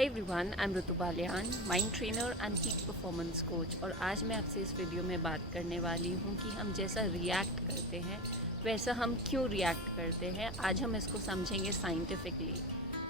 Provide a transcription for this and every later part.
Hi everyone, I am Ritu Baliyan, mind trainer and peak performance coach. और आज मैं आपसे इस वीडियो में बात करने वाली हूँ कि हम जैसा रिएक्ट करते हैं वैसा हम क्यों रिएक्ट करते हैं। आज हम इसको समझेंगे scientifically,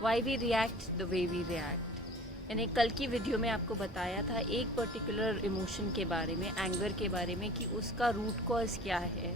why we react the way we react. मैंने कल की वीडियो में आपको बताया था एक पर्टिकुलर इमोशन के बारे में, एंगर के बारे में, कि उसका रूट कॉज क्या है।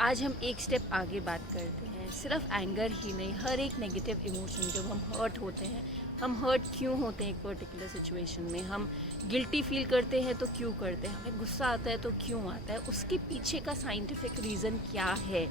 आज हम एक स्टेप आगे बात करते हैं। सिर्फ एंगर ही नहीं, हर एक नेगेटिव इमोशन, जब हम हर्ट होते हैं, हम हर्ट क्यों होते हैं एक पर्टिकुलर सिचुएशन में, हम गिल्टी फील करते हैं तो क्यों करते हैं, हमें गुस्सा आता है तो क्यों आता है, उसके पीछे का साइंटिफिक रीज़न क्या है।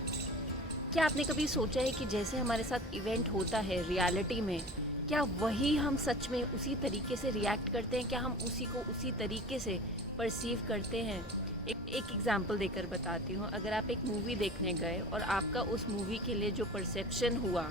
क्या आपने कभी सोचा है कि जैसे हमारे साथ इवेंट होता है रियलिटी में, क्या वही हम सच में उसी तरीके से रिएक्ट करते हैं? क्या हम उसी को उसी तरीके से परसीव करते हैं? एक एग्जांपल देकर बताती हूँ। अगर आप एक मूवी देखने गए और आपका उस मूवी के लिए जो परसेप्शन हुआ,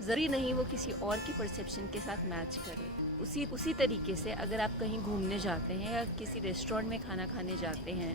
ज़रूरी नहीं वो किसी और के परसेप्शन के साथ मैच करे। उसी तरीके से अगर आप कहीं घूमने जाते हैं या किसी रेस्टोरेंट में खाना खाने जाते हैं,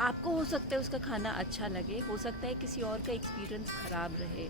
आपको हो सकता है उसका खाना अच्छा लगे, हो सकता है किसी और का एक्सपीरियंस ख़राब रहे।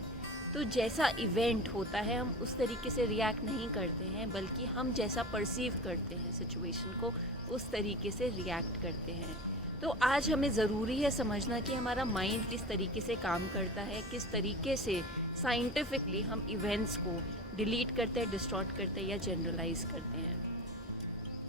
तो जैसा इवेंट होता है हम उस तरीके से रिएक्ट नहीं करते हैं, बल्कि हम जैसा परसीव करते हैं सिचुएशन को, उस तरीके से रिएक्ट करते हैं। तो आज हमें ज़रूरी है समझना कि हमारा माइंड किस तरीके से काम करता है, किस तरीके से साइंटिफिकली हम इवेंट्स को डिलीट करते हैं, डिस्टॉर्ट करते हैं या जनरलाइज करते हैं।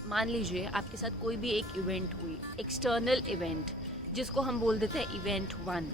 मान लीजिए आपके साथ कोई भी एक इवेंट हुई, एक्सटर्नल इवेंट, जिसको हम बोल देते हैं इवेंट 1।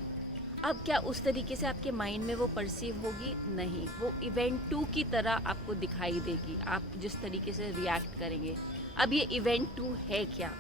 अब क्या उस तरीके से आपके माइंड में वो परसीव होगी? नहीं, वो इवेंट 2 की तरह आपको दिखाई देगी, आप जिस तरीके से रिएक्ट करेंगे। अब ये इवेंट 2 है क्या?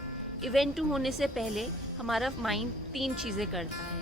इवेंट 2 होने से पहले हमारा माइंड 3 चीज़ें करता है।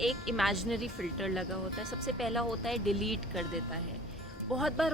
एक इमेजिनरी फ़िल्टर लगा होता है। सबसे पहला होता है डिलीट कर देता है। बहुत बार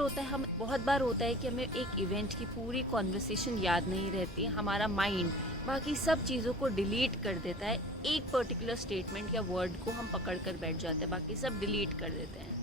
होता है कि हमें एक इवेंट की पूरी कॉन्वर्सेशन याद नहीं रहती, हमारा माइंड बाकी सब चीज़ों को डिलीट कर देता है। एक पर्टिकुलर स्टेटमेंट या वर्ड को हम पकड़ कर बैठ जाते हैं, बाकी सब डिलीट कर देते हैं।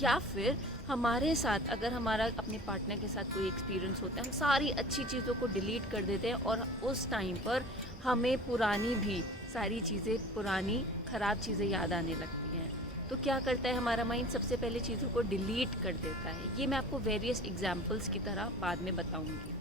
या फिर हमारे साथ अगर हमारा अपने पार्टनर के साथ कोई एक्सपीरियंस होता है, हम सारी अच्छी चीज़ों को डिलीट कर देते हैं और उस टाइम पर हमें पुरानी भी सारी चीज़ें, पुरानी ख़राब चीज़ें याद आने लगती हैं। तो क्या करता है हमारा माइंड? सबसे पहले चीज़ों को डिलीट कर देता है। ये मैं आपको वेरियस एग्जांपल्स की तरह बाद में बताऊंगी।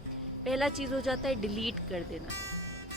पहला चीज़ हो जाता है डिलीट कर देना।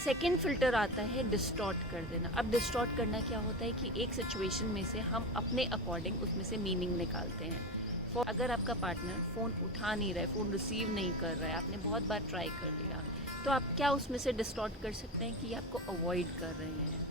सेकेंड फ़िल्टर आता है डिस्टॉर्ट कर देना। अब डिस्टॉर्ट करना क्या होता है कि एक सिचुएशन में से हम अपने अकॉर्डिंग उसमें से मीनिंग निकालते हैं। अगर आपका पार्टनर फ़ोन उठा नहीं रहा है, फ़ोन रिसीव नहीं कर रहा है, आपने बहुत बार ट्राई कर लिया, तो आप क्या उसमें से डिस्टॉर्ट कर सकते हैं कि आपको अवॉइड कर रहे हैं।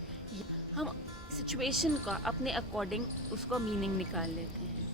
हम सिचुएशन का अपने अकॉर्डिंग उसका मीनिंग निकाल लेते हैं।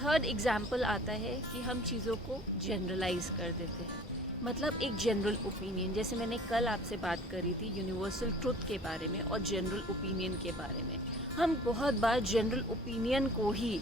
थर्ड एग्जाम्पल आता है कि हम चीज़ों को जनरलाइज कर देते हैं। मतलब एक जनरल ओपिनियन, जैसे मैंने कल आपसे बात करी थी यूनिवर्सल ट्रुथ के बारे में और जनरल ओपिनियन के बारे में। हम बहुत बार जनरल ओपिनियन को ही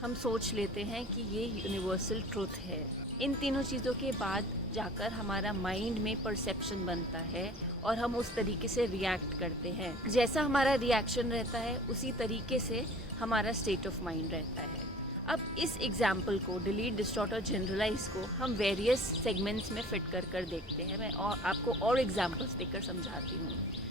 हम सोच लेते हैं कि ये यूनिवर्सल ट्रुथ है। इन तीनों चीज़ों के बाद जाकर हमारा माइंड में परसेप्शन बनता है और हम उस तरीके से रिएक्ट करते हैं। जैसा हमारा रिएक्शन रहता है उसी तरीके से हमारा स्टेट ऑफ माइंड रहता है। अब इस एग्जाम्पल को, डिलीट, डिस्टॉर्ट और जनरलाइज को, हम वेरियस सेगमेंट्स में फिट कर देखते हैं। मैं और आपको और एग्जाम्पल्स देकर समझाती हूँ।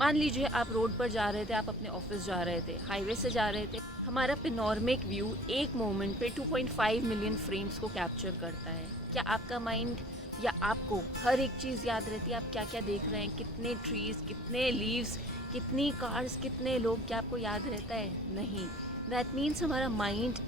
मान लीजिए आप रोड पर जा रहे थे, आप अपने ऑफिस जा रहे थे, हाईवे से जा रहे थे। हमारा पेनोरमिक व्यू एक मोमेंट पे 2.5 मिलियन फ्रेम्स को कैप्चर करता है। क्या आपका माइंड या आपको हर एक चीज़ याद रहती है? आप क्या क्या देख रहे हैं, कितने ट्रीज़, कितने लीव्स, कितनी कार्स, कितने लोग, क्या आपको याद रहता है? नहीं। दैट मीन्स हमारा माइंड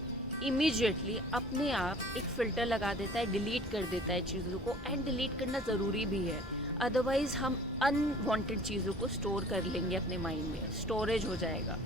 इमीडिएटली अपने आप एक फ़िल्टर लगा देता है, डिलीट कर देता है चीज़ों को। एंड डिलीट करना ज़रूरी भी है, अदरवाइज़ हम अनवांटेड चीज़ों को स्टोर कर लेंगे अपने माइंड में, स्टोरेज हो जाएगा।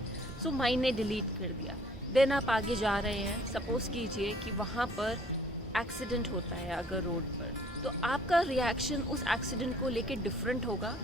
सो माइंड ने डिलीट कर दिया। देन आप आगे जा रहे हैं, सपोज़ कीजिए कि वहाँ पर एक्सीडेंट होता है अगर रोड पर, तो आपका रिएक्शन उस एक्सीडेंट को लेके डिफरेंट होगा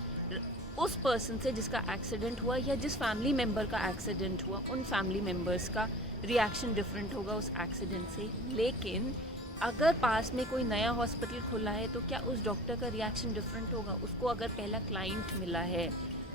उस पर्सन से जिसका एक्सीडेंट हुआ, या जिस फैमिली मेम्बर का एक्सीडेंट हुआ उन फैमिली मेम्बर्स का रिएक्शन डिफरेंट होगा उस एक्सीडेंट से। लेकिन अगर पास में कोई नया हॉस्पिटल खुला है तो क्या उस डॉक्टर का रिएक्शन डिफरेंट होगा? उसको अगर पहला क्लाइंट मिला है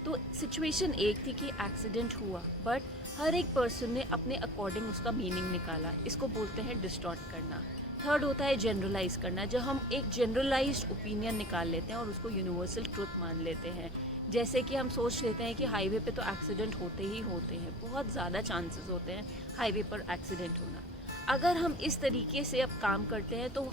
तो सिचुएशन एक थी कि एक्सीडेंट हुआ, बट हर एक पर्सन ने अपने अकॉर्डिंग उसका मीनिंग निकाला। इसको बोलते हैं डिस्टॉर्ट करना। थर्ड होता है जनरलाइज करना, जब हम एक जनरलाइज्ड ओपिनियन निकाल लेते हैं और उसको यूनिवर्सल ट्रुथ मान लेते हैं। जैसे कि हम सोच लेते हैं कि हाईवे पे तो एक्सीडेंट होते ही होते हैं, बहुत ज़्यादा चांसेस होते हैं हाईवे पर एक्सीडेंट होना। अगर हम इस तरीके से अब काम करते हैं तो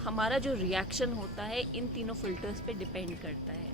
हमारा जो रिएक्शन होता है इन तीनों फ़िल्टर्स पे डिपेंड करता है।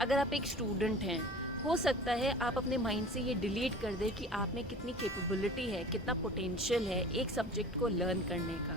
अगर आप एक स्टूडेंट हैं, हो सकता है आप अपने माइंड से ये डिलीट कर दें कि आप में कितनी कैपेबिलिटी है, कितना पोटेंशियल है एक सब्जेक्ट को लर्न करने का।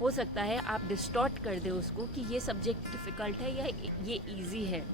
हो सकता है आप डिस्टॉर्ट कर दें उसको कि ये सब्जेक्ट डिफ़िकल्ट है या ये ईज़ी है।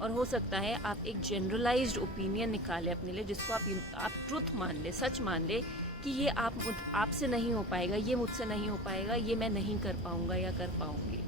और हो सकता है आप एक जनरलाइज्ड ओपिनियन निकालें अपने लिए, जिसको आप ट्रुथ मान लें, सच मान लें कि ये आपसे नहीं हो पाएगा, ये मुझसे नहीं हो पाएगा, ये मैं नहीं कर पाऊँगा या कर पाऊँगी।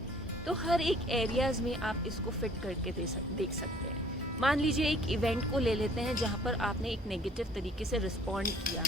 तो हर एक एरियाज़ में आप इसको फिट करके देख सकते हैं। मान लीजिए एक इवेंट को ले लेते हैं जहाँ पर आपने एक नेगेटिव तरीके से रिस्पॉन्ड किया।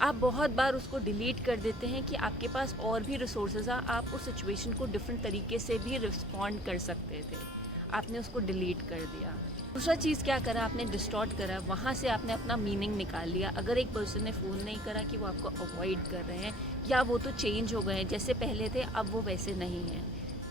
आप बहुत बार उसको डिलीट कर देते हैं कि आपके पास और भी रिसोर्सेज हैं, आप उस सिचुएशन को डिफरेंट तरीके से भी रिस्पॉन्ड कर सकते थे। आपने उसको डिलीट कर दिया। दूसरा चीज़ क्या करा, आपने डिस्टॉर्ट करा, वहाँ से आपने अपना मीनिंग निकाल लिया। अगर एक पर्सन ने फ़ोन नहीं करा कि वो आपको अवॉइड कर रहे हैं या वो तो चेंज हो गए हैं, जैसे पहले थे अब वो वैसे नहीं हैं।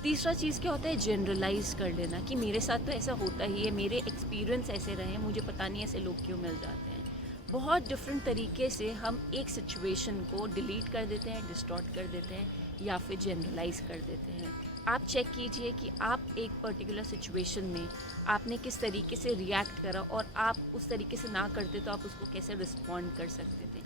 तीसरा चीज़ क्या होता है, जनरलाइज कर लेना कि मेरे साथ तो ऐसा होता ही है, मेरे एक्सपीरियंस ऐसे रहे, मुझे पता नहीं ऐसे लोग क्यों मिल जाते हैं। बहुत डिफरेंट तरीके से हम एक सिचुएशन को डिलीट कर देते हैं, डिस्टॉर्ट कर देते हैं या फिर जनरलाइज कर देते हैं। आप चेक कीजिए कि आप एक पर्टिकुलर सिचुएशन में आपने किस तरीके से रिएक्ट करा और आप उस तरीके से ना करते तो आप उसको कैसे रिस्पॉन्ड कर सकते थे।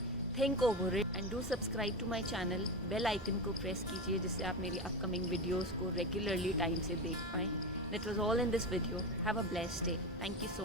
Think over it and do subscribe to my channel. Bell icon को प्रेस कीजिए जिससे आप मेरी अपकमिंग वीडियोज़ को रेगुलरली टाइम से देख पाएँ। That was all in this video. Have a blessed day. Thank you so